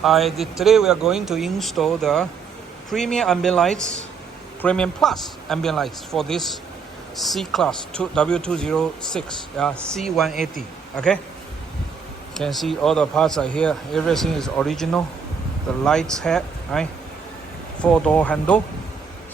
Today we are going to install the premium ambient lights, premium plus ambient lights for this C Class W206, C180. Okay, you can see all the parts are here. Everything is original. The lights head, right? 4-door handle.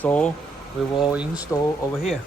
So we will install over here.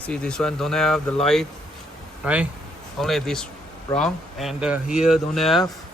See, this one don't have the light, right? Only this round, and here don't have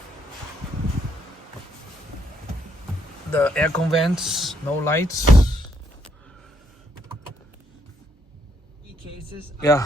the aircon vents, no lights. Yeah,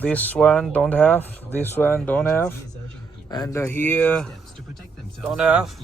this one don't have, this one don't have, and here don't have.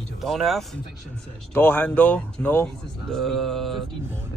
Door handle, no. The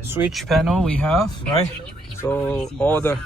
switch panel we have, right? So all the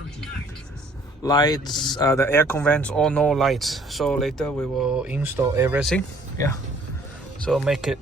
lights, the aircon vents, all no lights. So later we will install everything. Yeah. So make it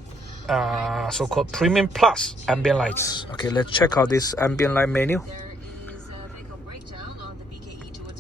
so-called premium plus ambient lights. Okay, let's check out this ambient light menu.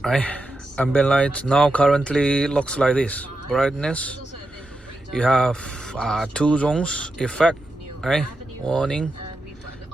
Right, ambient lights now currently looks like this. Brightness, you have 2 zones effect, right? Warning,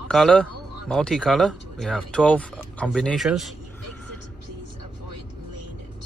color, multicolor. We have 12 combinations.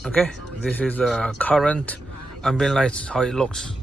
Okay, this is the current ambient lights, how it looks.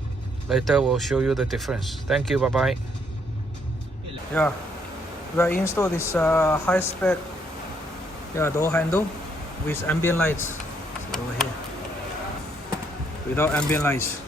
Later we'll show you the difference. Thank you, bye bye. Yeah, we are install this high spec door handle with ambient lights. See over here, without ambient lights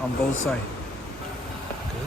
on both sides. Okay,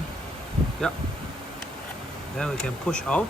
yeah, then we can push out.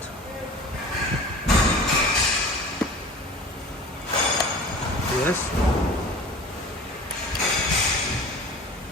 Yes,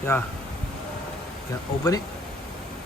yeah, you can open it.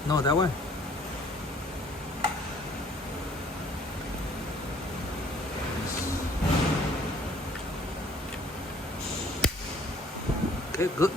No, that one. Okay, good.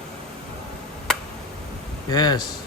Yes.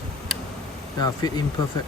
Yeah, fit in perfect.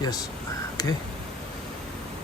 Yes. Okay. You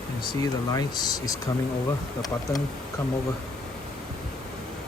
can see the lights is coming over. The button come over.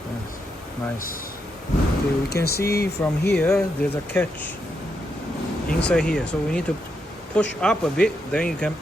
Yes. Nice. Okay, we can see from here there's a catch inside here. So we need to push up a bit. Then you can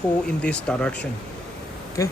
pull in this direction. Okay.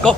Go.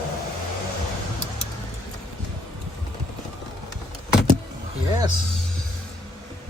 Yes.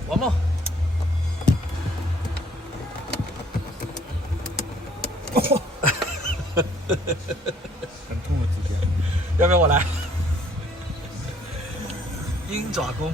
One more. Oh. 很痛的指甲。要不要我来？鹰爪功。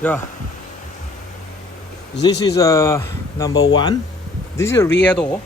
Yeah. This is number 1. This is a rear door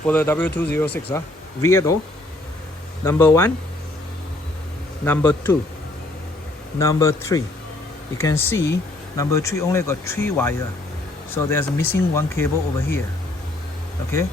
for the W206. Rear door. Number 1. Number 2. Number 3. You can see number 3 only got 3 wire. So there's missing 1 cable over here. Okay.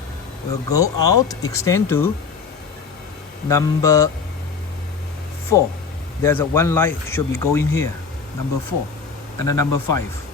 We'll go out, extend to number 4. There's a 1 light should be going here. Number 4. And then number 5.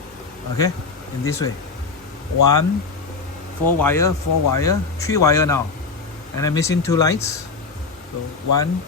Okay, in this way. 1, 4 wire, 4 wire, 3 wire now, and I'm missing 2 lights. So 1,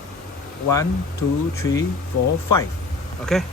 2, 3, 4, 5. Okay.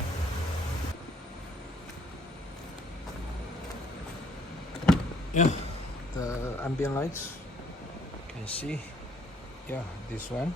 Yeah, the ambient lights. You can see. Yeah, this one,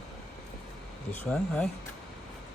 right?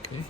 Okay.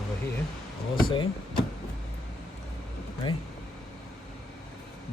Over here, all same. Right,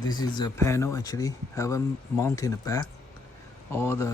this is a panel actually, haven't mounted in the back. All the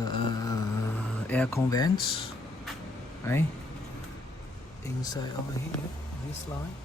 aircon vents, right? Inside over here, this line,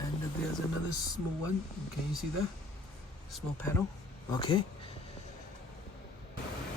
and there's another small one. Can you see that? Small panel. Okay.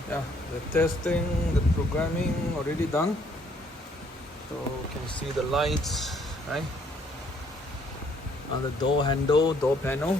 Yeah, the testing, the programming already done. So you can see the lights, right? On the door handle, door panel,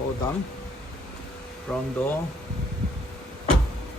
all done. Front door.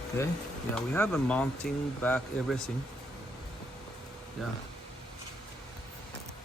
Okay, yeah, we have a mounting back, everything. Yeah,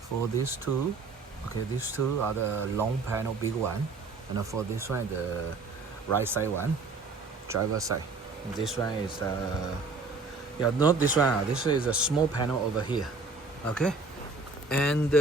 for these two, Okay, these two are the long panel big one, and for this one the right side one, driver side. This one is yeah, not this one. This is a small panel over here. Okay, and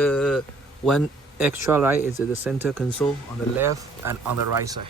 one extra light is at the center console on the left and on the right side.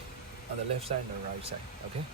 On the left side and the right side. Okay.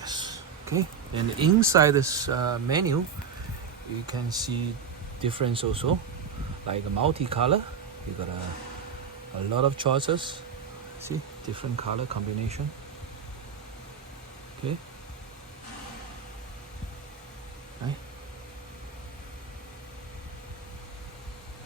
Yes. Okay. And inside this menu, you can see difference also, like a multicolor. You got a lot of choices. See, different color combination. Okay. Right.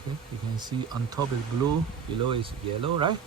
Okay. You can see on top is blue, below is yellow, right?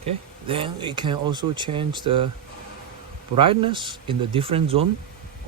Okay. Then you can also change the brightness in the different zone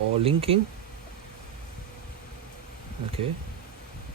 or linking. Okay,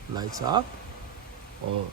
lights up or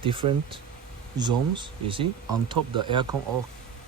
different zones. You see on top the aircon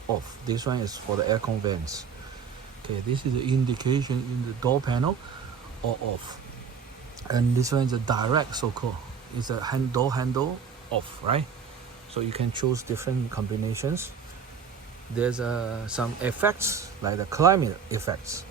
off. This one is for the aircon vents. Okay, this is the indication in the door panel or off, and this one is a direct so-called. It's a door handle off, right? So you can choose different combinations. There's some effects like the climate effects.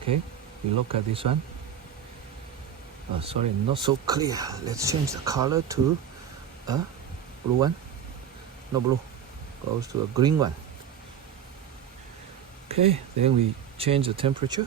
Okay, we look at this one. Oh, sorry, not so clear. Let's change the color to a blue one. No blue, goes to a green one. Okay, then we change the temperature.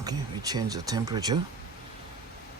Okay, we change the temperature.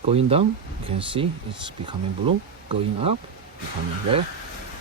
Going down, you can see it's becoming blue. Going up, becoming red.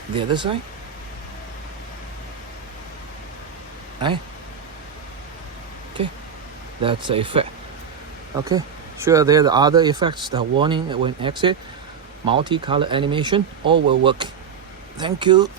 The other side. Right? Okay, that's the effect. Okay, sure, there are the other effects, the warning when exit, multicolor animation, all will work. Thank you.